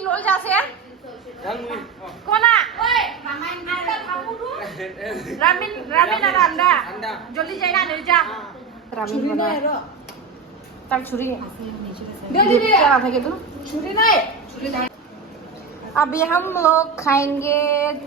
কি লল যাছে কোনা ওই রামিন আর আন্ডা জলদি যাই না নিয়ে যা রামিন বনা তার ছুরি दे क्या था के तू छुरी नहीं अभी हम लोग खाएंगे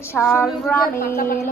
चाल रामेन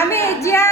আমি এতিয়া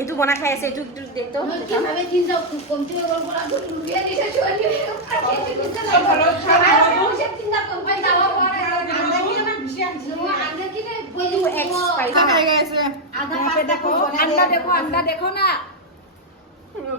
এইটো বনাই খাই আছে এইটো দেখতো কিভাবে তিনটা কমতি গল বলা লুলিয়া দিছে চলি তিনটা কোম্পানি দাও পরে আগে কি নে বলি এক্স স্পাইসি খাएगा ऐसे आधा पे देखो अंडा देखो ना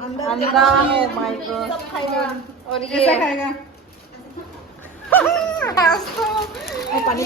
अंडा ओ माय गॉड सब खाएगा और ये कैसा खाएगा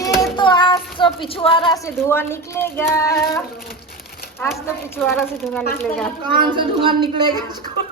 ये तो आज तो पिछवाड़ा से धुआं निकलेगा आज तो पिछवाड़ा से धुआं निकलेगा कान से धुआं निकलेगा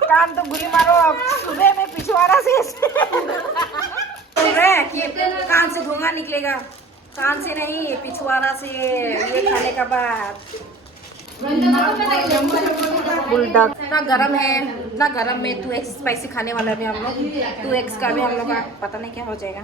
कान तो गुली मारो अब सुबह में पिछवाड़ा से कान से धुआं निकलेगा कान से नहीं पिछवाड़ा से ये खाने का बाद बुलडॉग इतना गरम है इतना गरम में 2x स्पाइसी खाने वाला भी हम लोग 2x का भी हम लोग का पता नहीं क्या हो जाएगा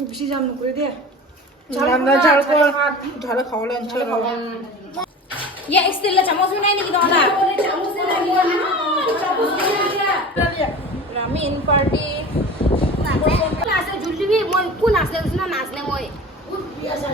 বেশি জাম করে দে আমরা ঝাল ঝাল খাওয়ালে ঝাল খাওয়া ये स्टील ला चम्मच भी नहीं निकल रहा रामीन पार्टी नाचले जुलली भी মই को नाचले उसना नाचले মই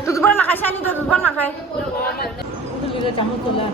तू तो बड़ा ना खाई नहीं तो तू बड़ा ना खाई তুলিলে চামচ তোলা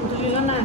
তুলিলে না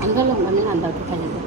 अंदर लंबने अंदर को खाने दो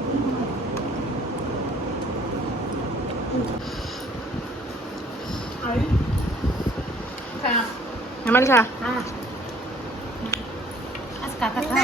हमारे खा आज काका खा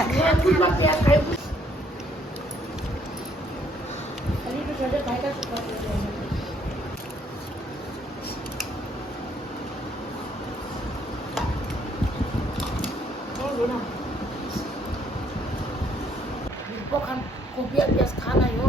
Bukan kopi bias खाना यो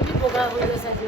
ini boga बोले साथ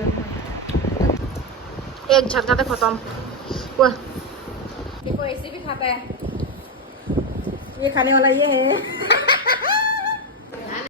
एक झटका से खत्म वाह देखो ऐसे भी खाता है ये खाने वाला ये है